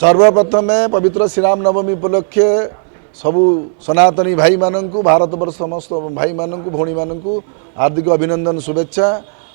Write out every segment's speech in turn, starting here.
सर्वप्रथम पवित्र श्रीराम नवमी उपलक्षे सबु सनातनी भाई मानू भारत वर्ष समस्त भाई मानू भौणी मानू हार्दिक अभिनंदन शुभेच्छा।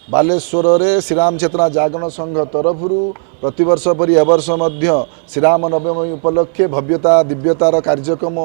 बालेश्वर रे श्रीराम चेतना जागरण संघ तरफ प्रतिवर्ष परि एवर्ष श्रीराम नवमी उपलक्षे भव्यता दिव्यतार कार्यक्रम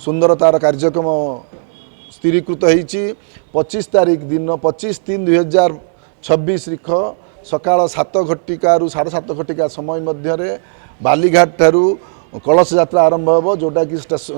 सुंदरतार कार्यक्रम स्थिरीकृत होती 25 तारीख दिन 25/3/2026 रिख सकाळ 7 घटिका रु 7:30 घटिका समय मध्य बालीघाट ठारू कलश यात्रा आरंभ हो जोटा कि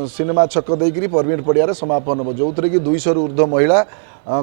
सिनेमा छक देकरी परमिट पड़िया समापन हो जो कि 200 रु ऊर्ध्व महिला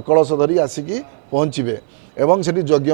कलश धरी आसिकी पहुँचे एवं से यज्ञ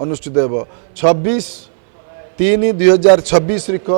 अनुष्ठित हो 26/3/2026 रिख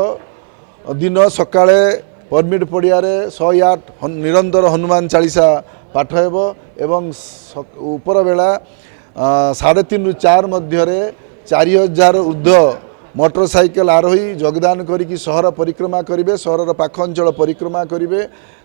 दिन सकाळे परमिट पड़िया 108 निरंतर हनुमान चालीसा पाठ हो एवं उपर बेला 3:30 रु 4 मध्य 4000 ऊर्ध्व मोटरसाइकेल आरोही योगदान करिकी सहर परिक्रमा करेंगे सहर पाख अंचल परिक्रमा करेंगे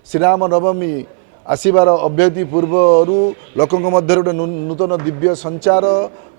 श्रीराम नवमी आसबार अव्यति पूर्वर लोकों मध्य गोटे नूतन दिव्य संचार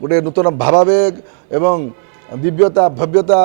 गोटे नूतन भावावेग एवं दिव्यता भव्यता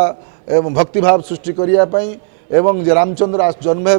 एवं भक्तिभाव सृष्टि करने एवं रामचंद्र जन्म हे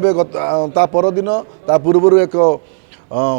परदिन ता पूर्व एक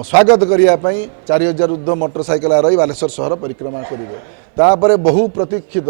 स्वागत करने 4000 ऊर्ध्व मोटरसाइकेल आरोही बालेश्वर सहर परिक्रमा करेंगे तापर बहु प्रतीक्षित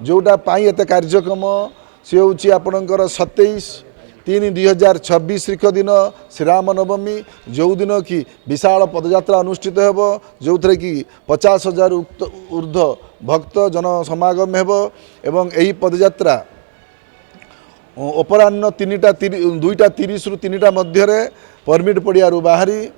जोटा पाई एत कार्यक्रम सी हूँ आपणकर 27/3/2026 रिख दिन श्रीराम नवमी जो दिन कि विशाल पदयात्रा अनुष्ठित हो जो थे कि 50,000 ऊर्ध्व भक्त जन समागम हो एवं यही पदयात्रा अपराह्न 2:30 रु 3टा मध्य परमिट पड़िया बाहरी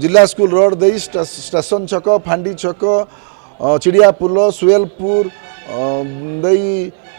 जिला स्कूल रोड दे स्टेशन छक फांडी छक चिड़ियापुल सुएलपुर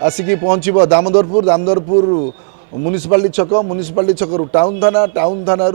आसिकी पहुँचब दामोदरपुर म्युनिसिपालिटी छक टाउन थाना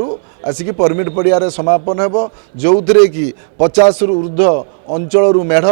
आसिकी परमिट पड़िया समापन हो जो थे कि 50 रु ऊर्ध्व अंचल मेढ़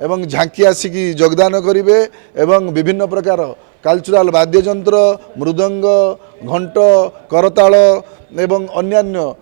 एवं झांकी आसिकी योगदान करेंगे एवं विभिन्न प्रकार कल्चरल वाद्ययंत्र मृदंग घंट करताल एवं अन्यान्य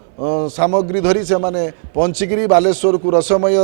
सामग्री धरी से माने पहुँचिकी बालेश्वर को रसमय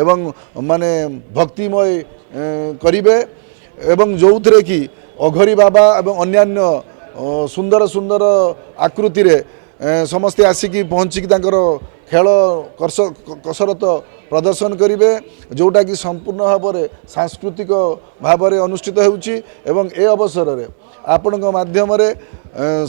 एवं माने भक्तिमय करिवे एवं जो थे कि अघरी बाबा एवं अन्यान्य सुंदर सुंदर आकृति रे समस्ते आसिकी पहुँचिकी खेल कसरत प्रदर्शन करेंगे जोटा कि संपूर्ण भाव में सांस्कृतिक भाव में अनुष्ठित होउची एवं ए अवसर में आपण माध्यम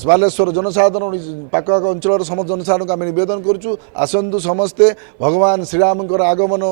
बालेश्वर जनसाधारण पाख अंचल समस्त जनसाधारण को आम नवेदन करुँ आसतु समस्ते भगवान श्रीराम आगमन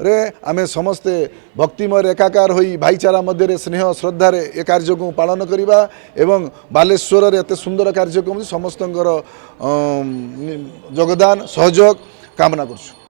रे आमे समस्ते भक्तिमय एकाकार होई भाईचारा मध्य स्नेह श्रद्धार ए कार्य को पालन करिबा एवं बालेश्वर रे एते सुंदर कार्यक्रम समस्तंकर योगदान सहयोग कामना करछु।